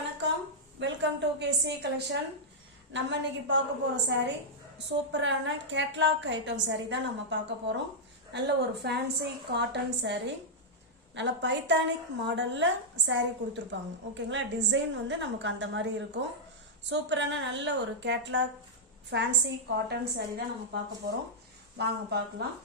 வணக்கம் welcome to KC collection. நம்ம இன்னைக்கு பார்க்க போற saree சூப்பரான கேட்லாக் ஐட்டம் saree தான் நம்ம பார்க்க போறோம். நல்ல ஒரு ஃபேன்சி காட்டன் saree, நல்ல பைத்தானிக் மாடல்ல saree கொடுத்திருப்பாங்க. ஓகேங்களா, டிசைன் வந்து நமக்கு அந்த மாதிரி இருக்கும். சூப்பரான நல்ல ஒரு கேட்லாக் ஃபேன்சி காட்டன் saree தான் நம்ம பார்க்க போறோம். வாங்க பார்க்கலாம்.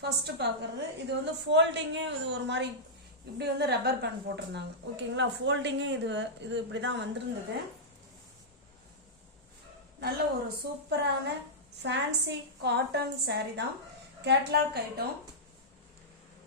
ஃபர்ஸ்ட் பார்க்கறது இது வந்து ஃபோல்டிங், இது ஒரு மாதிரி இப்படி வந்து ரப்பர் பேண்ட் போட்டிருந்தாங்க. ஓகேங்களா, ஃபோல்டிங் இது இப்படி தான் வந்திருந்தது. நல்ல ஒரு சூப்பரான ஃபேன்சி காட்டன் saree தான், கேட்லாக் ஐட்டம்.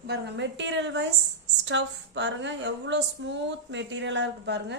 பாருங்க, மெட்டீரியல் வைஸ் ஸ்டஃப் பாருங்க எவ்வளோ ஸ்மூத் மெட்டீரியலாக இருக்கு பாருங்க.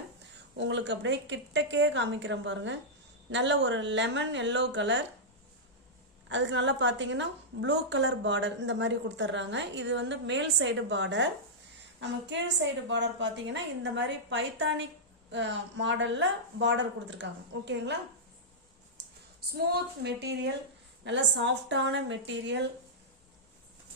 உங்களுக்கு அப்படியே கிட்டக்கே காமிக்கிறேன் பாருங்க. நல்ல ஒரு லெமன் எல்லோ கலர், அதுக்கு நல்லா பார்த்தீங்கன்னா ப்ளூ கலர் பார்டர் இந்த மாதிரி கொடுத்துட்றாங்க. இது வந்து மேல் சைடு பார்டர். நம்ம கீழ் சைடு பார்டர் பார்த்தீங்கன்னா இந்த மாதிரி பைத்தானிக் மாடலில் பார்டர் கொடுத்துருக்காங்க. ஓகேங்களா, ஸ்மூத் மெட்டீரியல், நல்ல சாஃப்டான மெட்டீரியல்,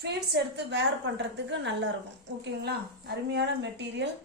ஃபீட்ஸ் எடுத்து வேர் பண்ணுறதுக்கு நல்லா இருக்கும். ஓகேங்களா, அருமையான மெட்டீரியல்.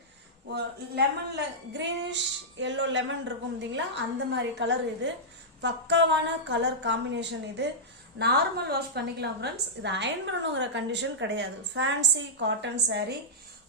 லெமனில் க்ரீனிஷ் எல்லோ லெமன் இருக்கும் பார்த்தீங்களா, அந்த மாதிரி கலர் இது. பக்காவான கலர் காம்பினேஷன் இது. நார்மல் வாஷ் பண்ணிக்கலாம் ஃப்ரெண்ட்ஸ். இது அயன் பண்ணணுங்கிற கண்டிஷன் கிடையாது. ஃபேன்சி காட்டன் saree,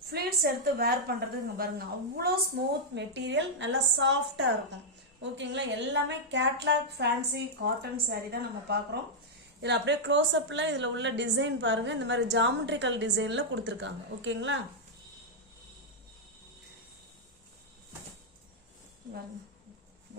ஃப்ளீட்ஸ் எடுத்து வேர் பண்ணுறதுக்கு இங்கே பாருங்க அவ்வளோ ஸ்மூத் மெட்டீரியல், நல்லா சாஃப்டாக இருக்கும். ஓகேங்களா, எல்லாமே கேட்லாக் ஃபேன்சி காட்டன் saree தான் நம்ம பார்க்குறோம். இதில் அப்படியே க்ளோஸ்அப்பில் இதில் உள்ள டிசைன் பாருங்கள், இந்த மாதிரி ஜாமெட்ரிக்கல் டிசைனில் கொடுத்துருக்காங்க. ஓகேங்களா,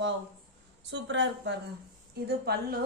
வாவ் சூப்பராக இருக்கு பாருங்க. இது பல்லு,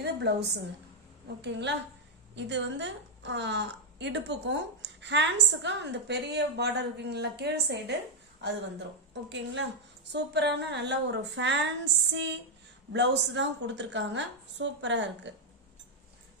இது பிளவுஸுங்க. ஓகேங்களா, இது வந்து இடுப்புக்கும் ஹேண்ட்ஸுக்கும் அந்த பெரிய பார்டர் இருக்குங்களா கீழ் சைடு அது வந்துடும். ஓகேங்களா, சூப்பரான நல்ல ஒரு ஃபேன்சி பிளவுஸ் தான் கொடுத்துருக்காங்க. சூப்பராக இருக்கு.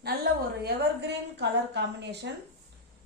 நல்ல ஒரு எவர்கிரீன் கலர் காம்பினேஷன்.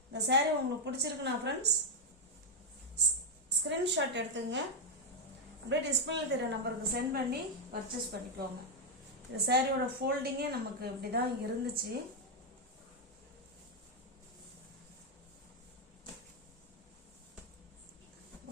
இந்த saree உங்களுக்கு பிடிச்சிருக்குண்ணா ஃப்ரெண்ட்ஸ், ஸ்க்ரீன்ஷாட் எடுத்துங்க, அப்படியே டிஸ்பிளேல தெரிய நம்பருக்கு சென்ட் பண்ணி பர்ச்சேஸ் பண்ணிக்கோங்க. இந்த சாரியோட ஃபோல்டிங்கே நமக்கு இப்படி தான் இருந்துச்சு.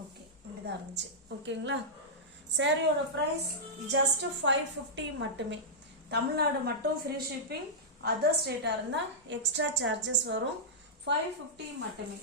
ஓகே, இப்படி தான் இருந்துச்சு. ஓகேங்களா, சாரியோட ப்ரைஸ் ஜஸ்ட் 550 மட்டுமே. தமிழ்நாடு மட்டும் ஃப்ரீ ஷிப்பிங், அதர் ஸ்டேட்டாக இருந்தால் எக்ஸ்ட்ரா சார்ஜஸ் வரும். 550 மட்டுமே.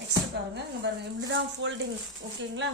நெக்ஸ்ட் பாருங்க, இங்க பாருங்க இப்படி தான் ஃபோல்டிங். ஓகேங்களா,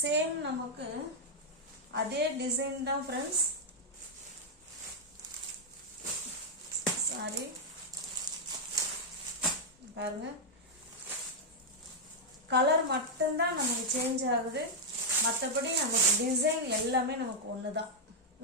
சேம் நமக்கு அதே டிசைன் தான் ஃப்ரெண்ட்ஸ். சாரி பாருங்க, கலர் மட்டும்தான் நமக்கு சேஞ்ச் ஆகுது, மற்றபடி நமக்கு டிசைன் எல்லாமே நமக்கு ஒன்று தான்.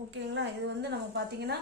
ஓகேங்களா, இது வந்து நம்ம பார்த்தீங்கன்னா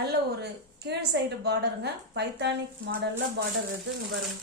நல்ல ஒரு கீழ் சைடு பார்டருங்க, பைத்தானிக் மாடலில் பார்டர் இருக்குது. இங்கே பாருங்க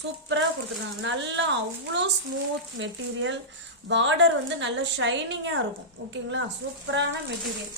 சூப்பராக கொடுத்துருக்காங்க. நல்லா அவ்வளோ ஸ்மூத் மெட்டீரியல், பார்டர் வந்து நல்ல ஷைனிங்காக இருக்கும். ஓகேங்களா, சூப்பரான மெட்டீரியல்.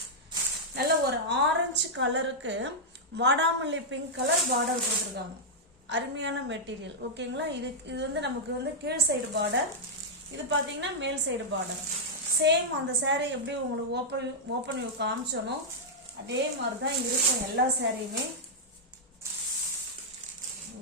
நல்ல ஒரு ஆரஞ்சு கலருக்கு வாடாமல்லி பிங்க் கலர் பார்டர் கொடுத்துருக்காங்க. அருமையான மெட்டீரியல். ஓகேங்களா, இது வந்து நமக்கு வந்து கீழ் சைடு பார்டர், இது பார்த்தீங்கன்னா மேல் சைடு பார்டர். சேம் அந்த saree எப்படி உங்களுக்கு ஓப்பன் வியூ காமிச்சோனோ அதே மாதிரி தான் இருக்கும் எல்லா சாரியுமே.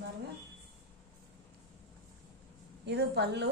பாருங்க, இது பல்லு,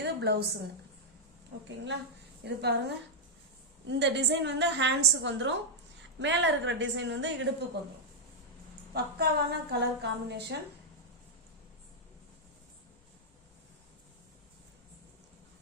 இது பிளவுஸுங்க. ஓகேங்களா, இது பாருங்க இந்த டிசைன் வந்து ஹேண்ட்ஸுக்கு வந்துடும், மேலே இருக்கிற டிசைன் வந்து இடுப்புக்கு வந்துடும். பக்காவான கலர் காம்பினேஷன்.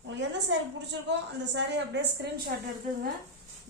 உங்களுக்கு எந்த saree பிடிச்சிருக்கோ அந்த saree அப்படியே ஸ்க்ரீன்ஷாட் எடுத்துங்க,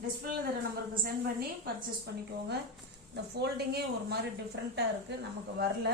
டிஸ்பிளேல தர நம்பருக்கு சென்ட் பண்ணி பர்ச்சேஸ் பண்ணிக்கோங்க. இந்த ஃபோல்டிங்கே ஒரு மாதிரி டிஃப்ரெண்ட்டாக இருக்குது, நமக்கு வரல.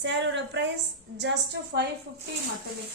சேரோட ப்ரைஸ் ஜஸ்ட் 550 மட்டுமே.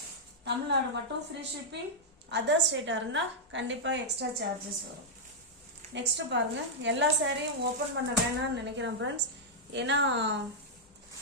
தமிழ்நாடு மட்டும் ஃப்ரீ ஷிப்பிங், அதர் ஸ்டேட்டாக இருந்தால் கண்டிப்பாக எக்ஸ்ட்ரா சார்ஜஸ் வரும். நெக்ஸ்ட்டு பாருங்கள், எல்லா சாரியும் ஓப்பன் பண்ண வேணாம்னு நினைக்கிறேன் ஃப்ரெண்ட்ஸ், ஏன்னா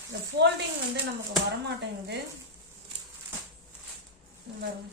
இந்த ஃபோல்டிங் வந்து நமக்கு வரமாட்டேங்குது. பாருங்க,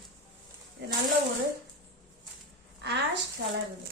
இது நல்ல ஒரு ஆஷ் கலர், இது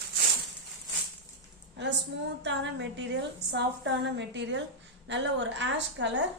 நல்ல ஸ்மூத்தான மெட்டீரியல், சாஃப்டான மெட்டீரியல், நல்ல ஒரு ஆஷ் கலர்.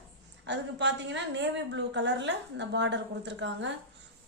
அதுக்கு பார்த்தீங்கன்னா நேவி ப்ளூ கலரில் இந்த பார்டர் கொடுத்துருக்காங்க.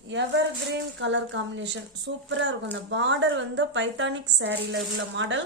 எவர் கிரீன் கலர் காம்பினேஷன் சூப்பரா இருக்கும். இந்த பார்டர் வந்து பைத்தானிக் சாரியில உள்ள மாடல்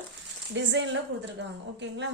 டிசைன்ல கொடுத்துருக்காங்க. ஓகேங்களா?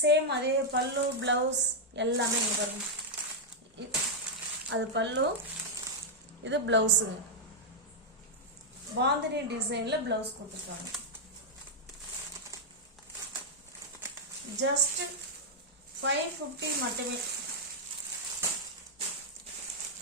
சேம் அதே பல்லு பிளவுஸ் எல்லாமே இங்க பாருங்க. அது பல்லு, இது பிளவுஸுங்க. பாந்தினி டிசைன்ல பிளவுஸ் கொடுத்துருக்காங்க. ஜஸ்ட் 550 மட்டுமே.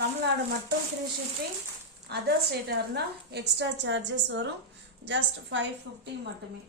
தமிழ்நாடு மட்டும் ஃப்ரீ ஷிப்பிங். அதர் ஸ்டேட்டா இருந்தா எக்ஸ்ட்ரா சார்ஜஸ் வரும். ஜஸ்ட் 550 மட்டுமே.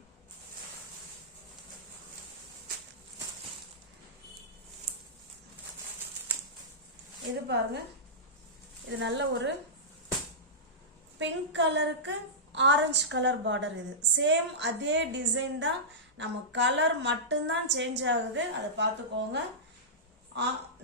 இது பாருங்க, இது நல்ல ஒரு பிங்க் கலருக்கு ஆரஞ்சு கலர் பார்டர். இது சேம் அதே டிசைன் தான், நம்ம கலர் மட்டும்தான் சேஞ்ச் ஆகுது, அதை பார்த்துக்கோங்க.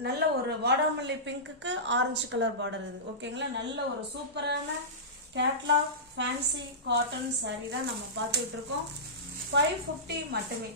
நல்ல ஒரு வாடாமல்லி பிங்க்குக்கு ஆரஞ்சு கலர் பார்டர் இது. ஓகேங்களா? நல்ல ஒரு சூப்பரான கேட்லாக் ஃபேன்சி காட்டன் சாரீ தான் நம்ம பார்த்துக்கிட்டு இருக்கோம். 550 மட்டுமே.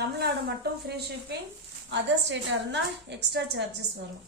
தமிழ்நாடு மட்டும் ஃப்ரீ ஷிப்பிங். அதர் ஸ்டேட்டா இருந்தா எக்ஸ்ட்ரா சார்ஜஸ் வரும்.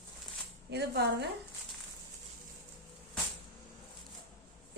இது பாருங்க,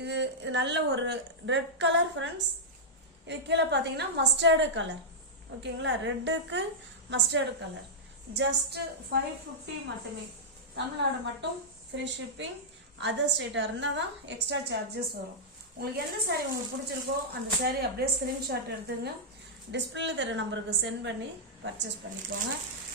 இது நல்ல ஒரு ரெட் கலர் ஃப்ரெண்ட்ஸ். இது கீழே பார்த்தீங்கன்னா மஸ்டர்டு கலர். ஓகேங்களா? ரெட்டுக்கு மஸ்டர்டு கலர். ஜஸ்ட் 550 மட்டுமே. தமிழ்நாடு மட்டும் ஃப்ரீ ஷிப்பிங். அதர் ஸ்டேட்டாக இருந்தால் தான் எக்ஸ்ட்ரா சார்ஜஸ் வரும். உங்களுக்கு எந்த சாரீ உங்களுக்கு பிடிச்சிருக்கோ அந்த சாரீ அப்படியே ஸ்க்ரீன்ஷாட் எடுத்துங்க, டிஸ்பிளேல தர நம்பருக்கு சென்ட் பண்ணி பர்ச்சேஸ் பண்ணிக்கோங்க.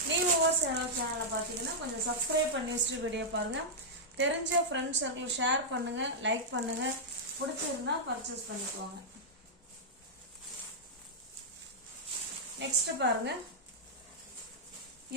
நீங்கள் ஒவ்வொரு சேனலை பார்த்தீங்கன்னா கொஞ்சம் சப்ஸ்கிரைப் பண்ணி வச்சுட்டு வீடியோ பாருங்கள். தெரிஞ்ச ஃப்ரெண்ட்ஸ் சர்க்கிள் ஷேர் பண்ணுங்கள், லைக் பண்ணுங்கள். பிடிச்சிருந்தா பர்ச்சேஸ் பண்ணிக்கோங்க. நெக்ஸ்ட் பாருங்க,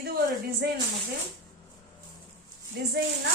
இது ஒரு டிசைன். நமக்கு டிசைன்னா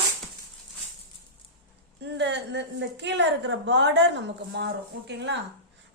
இந்த கீழே இருக்கிற பார்டர் நமக்கு மாறும். ஓகேங்களா?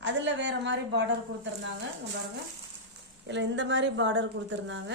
அதில் வேற மாதிரி பார்டர் கொடுத்துருந்தாங்க. இங்கே பாருங்க, இதில் இந்த மாதிரி பார்டர் கொடுத்துருந்தாங்க.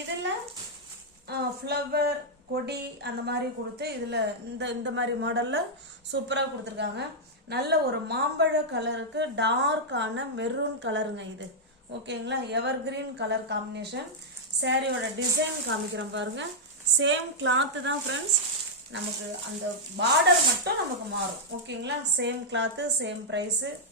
இதில் ஃப்ளவர் கொடி அந்த மாதிரி கொடுத்து இதில் இந்த மாதிரி மாடலில் சூப்பராக கொடுத்துருக்காங்க. நல்ல ஒரு மாம்பழ கலருக்கு டார்க்கான மெரூன் கலருங்க இது. ஓகேங்களா? எவர் கிரீன் கலர் காம்பினேஷன். சாரியோட டிசைன் காமிக்கிறோம் பாருங்க. சேம் கிளாத்து தான் ஃப்ரெண்ட்ஸ், நமக்கு அந்த பார்டர் மட்டும் நமக்கு மாறும். ஓகேங்களா? Same cloth same price.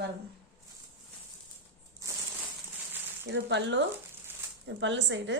பாருங்க, இது பல்லு, இது பல்லு சைடு.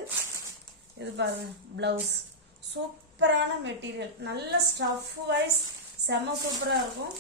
இது பாருங்க பிளவுஸ். சூப்பரான மெட்டீரியல், நல்ல ஸ்டஃப் வைஸ் செம்ம சூப்பராக இருக்கும்.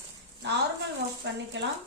நார்மல் ஒர்க் பண்ணிக்கலாம்,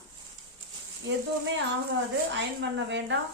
எதுவுமே ஆகாது, அயன் பண்ண வேண்டாம்.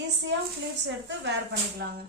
ஈஸியாக ஃப்ளீட்ஸ் எடுத்து வேர் பண்ணிக்கலாங்க,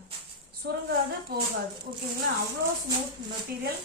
சுருங்காது போகாது. ஓகேங்களா? அவ்வளோ ஸ்மூத் மெட்டீரியல்.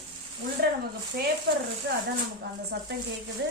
உள்ள நமக்கு பேப்பர் இருக்கு, அதான் நமக்கு அந்த சத்தம் கேட்குது.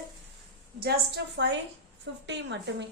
ஜஸ்ட் 550 மட்டுமே.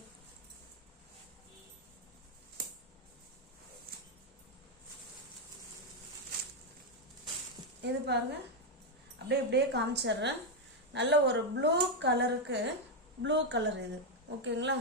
இது பாருங்க, அப்படியே காமிச்சிடுறேன். நல்ல ஒரு ப்ளூ கலருக்கு ப்ளூ கலர் இது. ஓகேங்களா?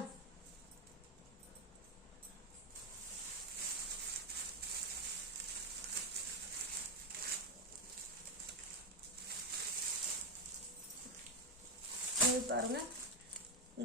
இது பாருங்க,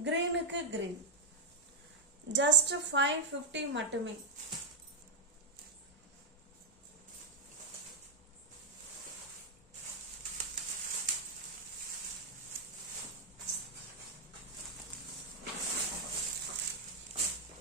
கிரீனுக்கு கிரீன். ஜஸ்ட் 550 மட்டுமே.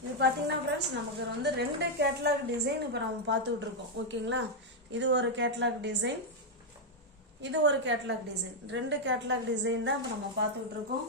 இது பார்த்தீங்கன்னா ஃப்ரெண்ட்ஸ், நமக்கு வந்து 2 கேட்லாக் டிசைன் இப்போ நம்ம பார்த்துக்கிட்டு இருக்கோம். ஓகேங்களா? இது ஒரு கேட்லாக் டிசைன், இது ஒரு கேட்லாக் டிசைன். 2 கேட்லாக் டிசைன் தான் இப்போ நம்ம பார்த்துக்கிட்டு இருக்கோம்.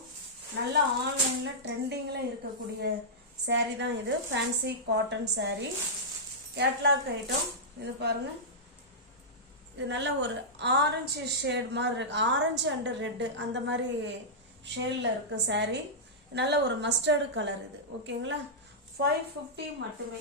நல்லா ஆன்லைனில் ட்ரெண்டிங்கில் இருக்கக்கூடிய சாரீ தான் இது. Fancy cotton sari, catalogue item. இது பாருங்க, இது நல்ல ஒரு ஆரஞ்சு ஷேட் மாதிரி இருக்கு. ஆரஞ்சு அண்ட் ரெட்டு அந்த மாதிரி ஷேடில் இருக்கு சாரீ. நல்ல ஒரு மஸ்டர்டு கலர் இது. ஓகேங்களா? 550 மட்டுமே.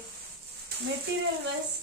மெட்டீரியல் வைஸ்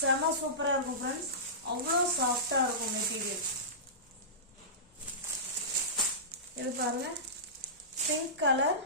செம சூப்பராக இருக்கும் ஃப்ரெண்ட்ஸ், அவ்வளோ சாஃப்டாக இருக்கும் மெட்டீரியல். இது பாருங்க, பிங்க் கலர்,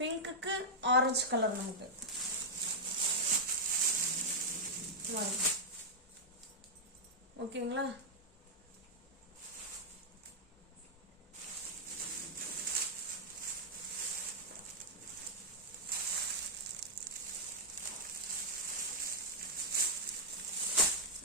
பிங்க்குக்கு ஆரஞ்சு கலர் நமக்கு. ஓகேங்களா?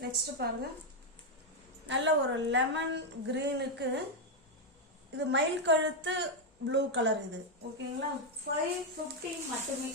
நெக்ஸ்ட் பாருங்க, நல்ல நல்ல ஒரு லெமன் கிரீனுக்கு இது மயில் கழுத்து ப்ளூ கலர் இது. ஓகேங்களா? 550 மட்டுமே.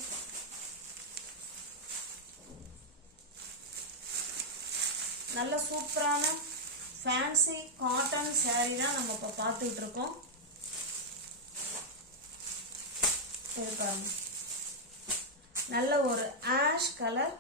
நல்ல சூப்பரான ஃபேன்சி காட்டன் saree தான் நம்ம இப்போ பார்த்துட்டு இருக்கோம். இது பாருங்க, நல்ல ஒரு ஆஷ் கலர்.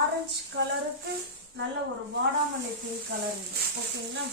ஆரஞ்சு கலருக்கு நல்ல ஒரு வாடாமல்லி பிங்க் கலர் இது. ஓகேங்களா?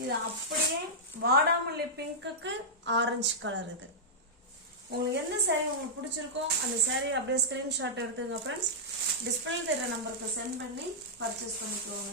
இது அப்படியே வாடாமல்லி பிங்க்குக்கு ஆரஞ்சு கலர் இது. உங்களுக்கு எந்த saree உங்களுக்கு பிடிச்சிருக்கோ அந்த saree அப்படியே ஸ்கிரீன்ஷாட் எடுத்துங்க ஃப்ரெண்ட்ஸ். டிஸ்பிளே தெரியுற நம்பருக்கு சென்ட் பண்ணி பர்ச்சேஸ் பண்ணிக்கோங்க.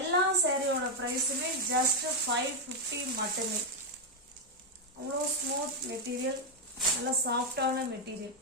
எல்லா சாரியோட ப்ரைஸுமே ஜஸ்ட் 550 மட்டுமே. அவ்வளோ ஸ்மூத் மெட்டீரியல், நல்லா சாஃப்டான மெட்டீரியல்.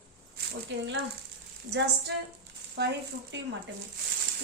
ஓகேங்களா? ஜஸ்ட் 550 மட்டுமே.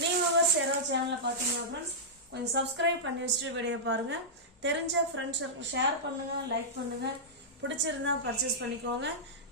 நீங்கள் சேரோ சேனலில் பார்த்தீங்கன்னா ஃப்ரெண்ட்ஸ் கொஞ்சம் சப்ஸ்கிரைப் பண்ணி வச்சுட்டு வீடியோ பாருங்கள். தெரிஞ்ச ஃப்ரெண்ட்ஸுக்கு ஷேர் பண்ணுங்கள், லைக் பண்ணுங்கள். பிடிச்சிருந்தா பர்ச்சேஸ் பண்ணிக்கோங்க.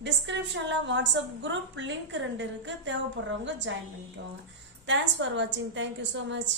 டிஸ்கிரிப்ஷனில் வாட்ஸ்அப் குரூப் லிங்க் 2 இருக்குது. தேவைப்படுறவங்க ஜாயின் பண்ணிக்கோங்க. தேங்க்ஸ் ஃபார் வாட்சிங். Thank you so much.